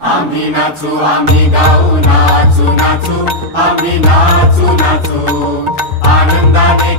आम्ही नाचू आम्ही गाऊ नाचू नाचू आम्ही नाचू नाचू आनंदाने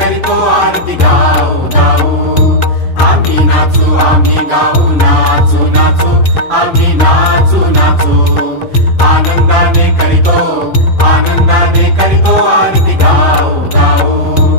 करीतो आरती गाऊ गाऊ आम्ही नाचू आम्ही गाऊ नाचू नाचू आम्ही नाचू नाचू आनंदाने करीतो आरती गाऊ गाऊ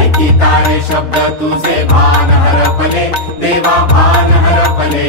ऐकी तारे शब्द तुझे भान हरपले देवा भान हरपले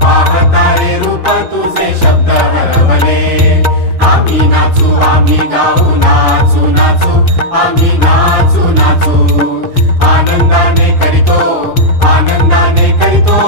पाहतारे रूप तुझे शब्द हरवले आम्ही नाचू आम्ही गाऊ नाचू नाचू आम्ही नाचू नाचू आनंदाने करीतो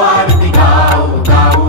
आरती गाऊ गाऊ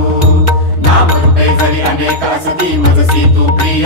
नामरूपे जरी अनेक असती मजसी तू प्रिय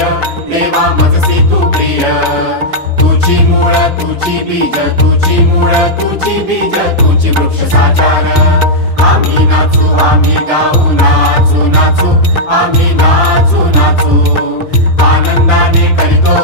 देवा मजसी तू प्रिय तुझी मूळ तुझी बीज तुझी वृक्ष साचार आम्ही नाचू आम्ही गाऊ नाचू नाचू आम्ही नाचू नाचू आनंदाने करीतो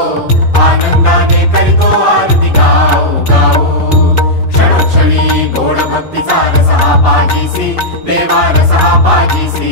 आरती गाऊ गाऊ क्षणोक्षणी गोड भक्तीचा रस हा पाजीसी देवा रस हा पाजीसी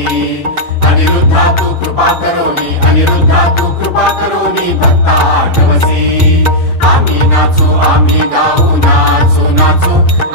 अनिरुद्धा तू कृपा करोनी भक्ता आठवसी आम्ही नाचू आम्ही गाऊ नाचू नाचू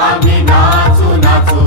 आम्ही नाचू नाचू